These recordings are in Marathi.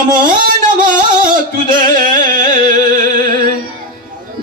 नमो नमो तुझे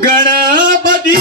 गणपती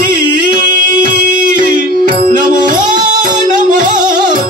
नमो नमो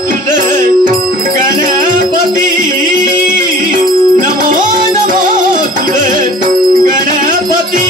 तुझे गणपती नमो नमो तुझे गणपती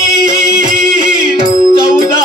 14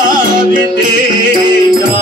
विद्येचा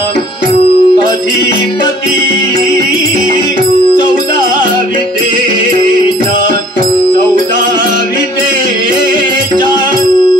अधिपती 14 विद्येचा 14 विद्येचा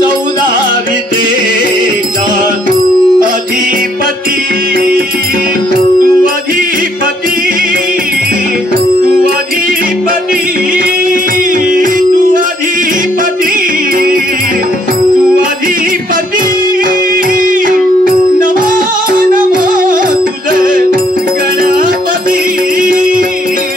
14 विद्येचा अधिपती तू अधिपती तू अधिपती तू अधिपती तू अधिपती नमो नमो तुझे गणपती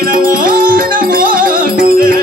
नमो नमो तुझे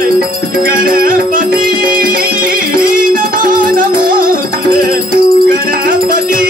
गणपती नमो नमो तुझे गणपती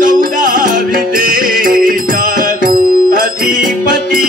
14 विद्येचा अधिपती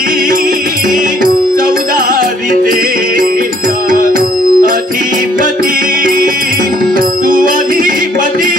14 विद्येचा अधिपती तू अधिपती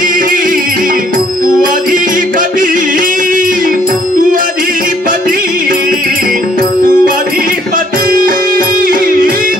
तू अधिपती तू अधिपती तू अधिपती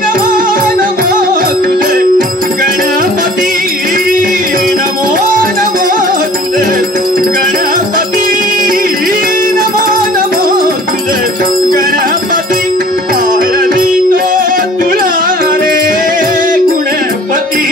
नमो नमो तुझे गणपती नमो नमो तुझे गणपती नमो नमो तुझे गणपती आळवितो तुला रे गुणपती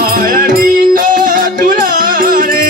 आळवितो तुला रे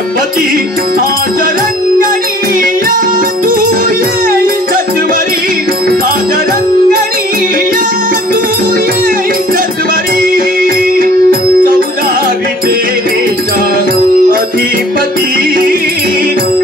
आज रंगणीया तू ये सत्वरी आज रंगणीया तू ये सत्वरी 14 विद्येचा अधिपती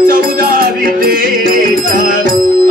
14 विद्येचा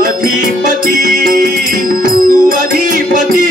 अधिपती तू अधिपती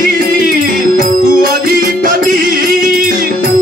तू अधिपती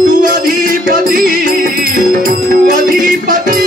तू अधिपती तू अधिपती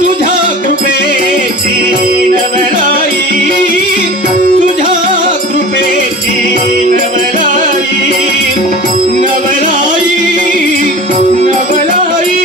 तुझ्या कृपेची नवलाई तुझ्या कृपेची नवलाई नवलाई नवलाई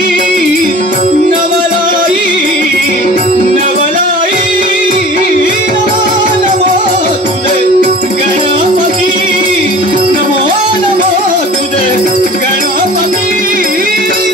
नवलाई नवलाई नमो नमो तुझे गणपती नमो नमो तुझे गणपती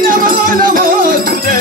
नमो नमो तुझे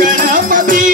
गणपती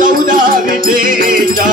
14 विद्येचा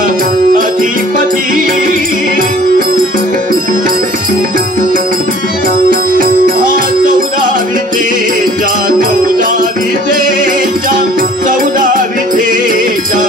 अधिपती हा 14 विद्येचा 14 विद्येचा 14 विद्येचा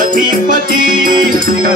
अधिपती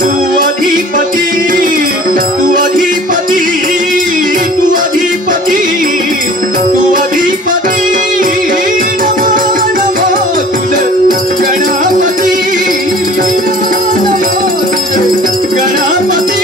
तू अधिपती तू अधिपती तू अधिपती तू अधिपती नमो नमो तुझे गणपती नमो तुझे गणपती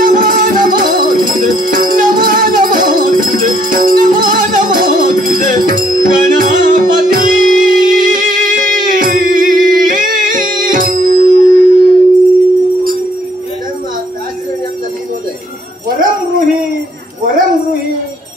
नमो नमो तुझे नमो नमो तुझे नमो नमो तुझे गणपती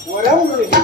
वरम गृही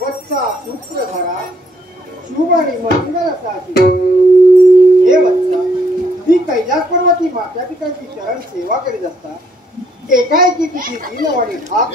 वत्सा सूत्रधरा शुभ आणि मंगल साथी हे वत्सा कैलास पर्वती माता पितांची चरण सेवा करीत असता एकाएकी तिची दिनवाणी भाग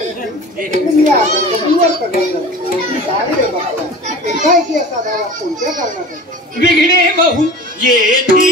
एकाएकी असा दावा कोणत्या कारणासाठी विघ्ने बहु येती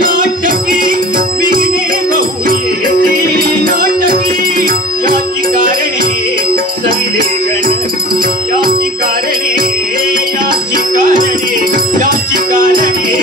नाटकी विघ्ने बहु येती नाटकी याची कारणे सगळे गण याची कारणे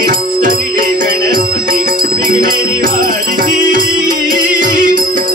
सगळे गणपती विघ्ने निवारिती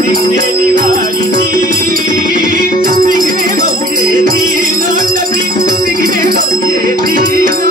विघ्ने निवारिती विघ्ने बहु येती नाटकी विघ्ने बहु येती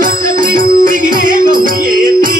नाटकी विघ्ने बहु येती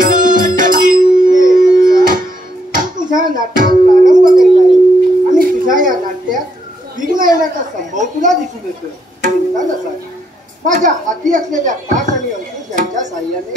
नाटकी तुझ्या नाट्यात प्रारंभ करीत आहे आणि तुझ्या या नाट्यात विघ्न येण्याचा संभव तुला दिसून येतो. चिंता नसावी. माझ्या हाती असलेल्या पाच आणि अंकुश यांच्या साह्याने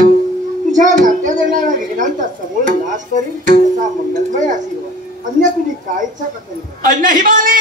तुझ्या नाट्यात येणाऱ्या विघ्नांचा समूळ नाश करील असा मंगलमय आशीर्वाद. अन्य तुझी काय इच्छा कथन अन्नहिमाने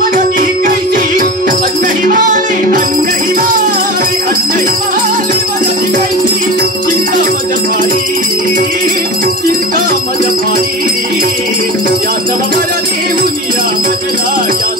मदती कैसी अन्नहिमाने मदती कैसी चिंता मद भारी या सब बर देऊनिया मदला या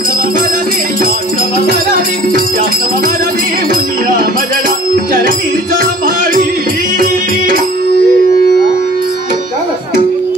सब बर देऊनिया मदला चरणीचा भारी.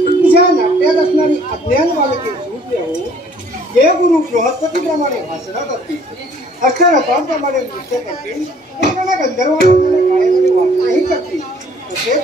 तुझ्या नाट्यात असणारी अज्ञान बालके सूर्य हो हे गुरु बृहस्पतीप्रमाणे भाषण करतील अक्षरपांप्रमाणे नृत्य करतील त्याप्रमाणे गंधर्वांप्रमाणे गायनाने वाचनाही करतील. तसेच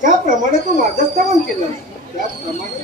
ज्याप्रमाणे तू माझं स्तवन केलं त्याचप्रमाणे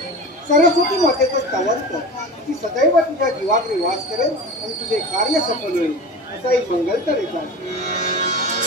सरस्वती मातेचं स्तवन कर. ती सदैव तुझ्या जीवाकडे वास करेल आणि तुझे कार्य सफल होईल असाही मंगल तर येतात.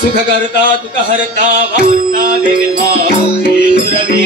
सुख करता तुक हरता वार्ता देवा रवी रवी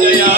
जया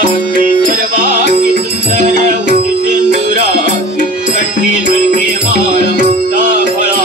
सर्वांगी सुंदर उदी सिंदुरा कंठी दुर्गे माळ मुक्ता फळा.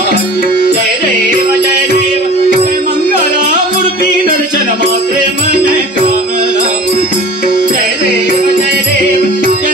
जय देव जय मंगला मूर्ती दर्शन मात्रे मन कामना मूर्ती. जय देव जय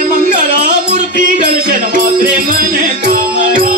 मंगला मूर्ती दर्शन मात्रे मन कामना.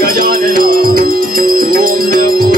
गजानना ओम नमो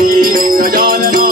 गजानना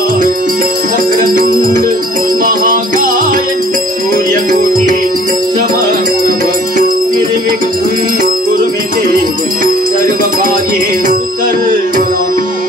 वक्रतुंड महाकाय सूर्यकोटि समप्रभ निर्विघ्नं कुरु मे देव सर्वकार्येषु सर्वदा.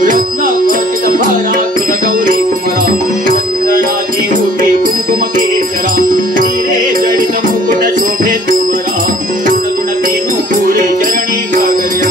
रत्नाखचितभाराकुल गौरी कुमरा चंद्रराजी ऊटे कुंकुम केसरा हीरे जडित मुकुट शोभे तुमरा गुणगुणती नूपुरे चरणी गागर्या.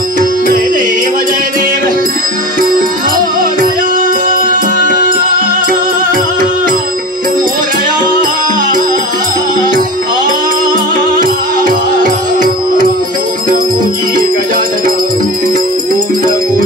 जय देव मोरया मोरया ओम नमो गजानना ओम नमो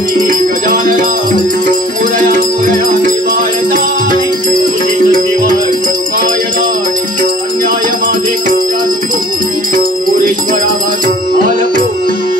गजानना मोरया मोरया शिवाय दानी तुझी शिवाय माय दानी अन्याय माझे कुंजानु पुरेश्वरा आलपो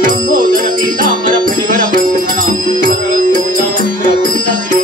संबोधन पीतांबर फणिवर बंधना सरळ तोंडावस्त्र कुंडली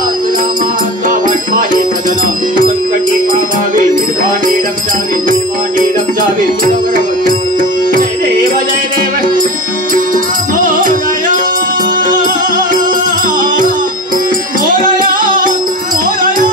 आसरामाचा वाटमाही सदना संकटी पावावे निर्वाणी रक्षावे सुरवरवत. जय देव मोरया मोरया मोरया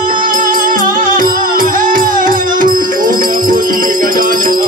ओम नमो गजानना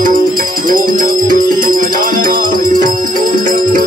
ओम नमो गजानना ओम नमो गजानना ओम नमो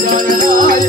गजानना.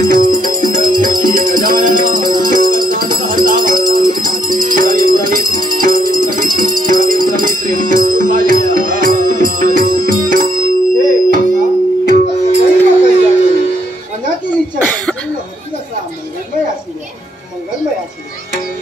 अनाची इच्छा संपूर्ण होतील असा मंगलमय आशीर्वाद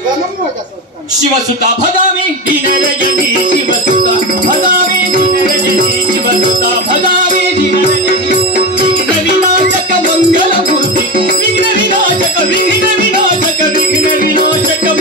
गणम माझ्या संस्थान. शिवसुता भदामी दीनरजनी शिवसुता भदामी दीनरजनी शिवसुता भदामी दीनरजनी विघ्न विनाशक मंगल मूर्ती विघ्न विनाशक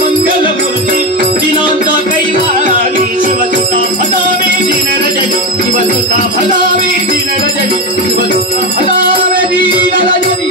मंगल मूर्ती दिनांचा कैवारी शिवसुता भदामी दीनरजनी शिवसुता भदामी दीनरजनी शिवसुता भदामी दीनरजनी.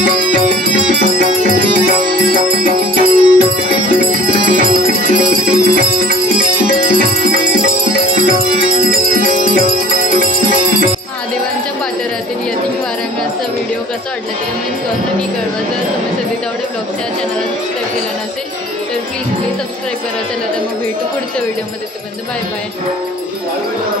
महादेवांच्या पादरातील यतिक वारंगाचा व्हिडिओ कसा वाटला ते कमेंट्स करून नक्की कळवा. जर तुम्ही सध्या तेवढे ब्लॉगच्या चॅनलला सबस्क्राईब केला नसेल तर प्लीज सबस्क्राईब करा. चला तर मग भेटू पुढच्या व्हिडिओमध्ये. तोपर्यंत बाय बाय.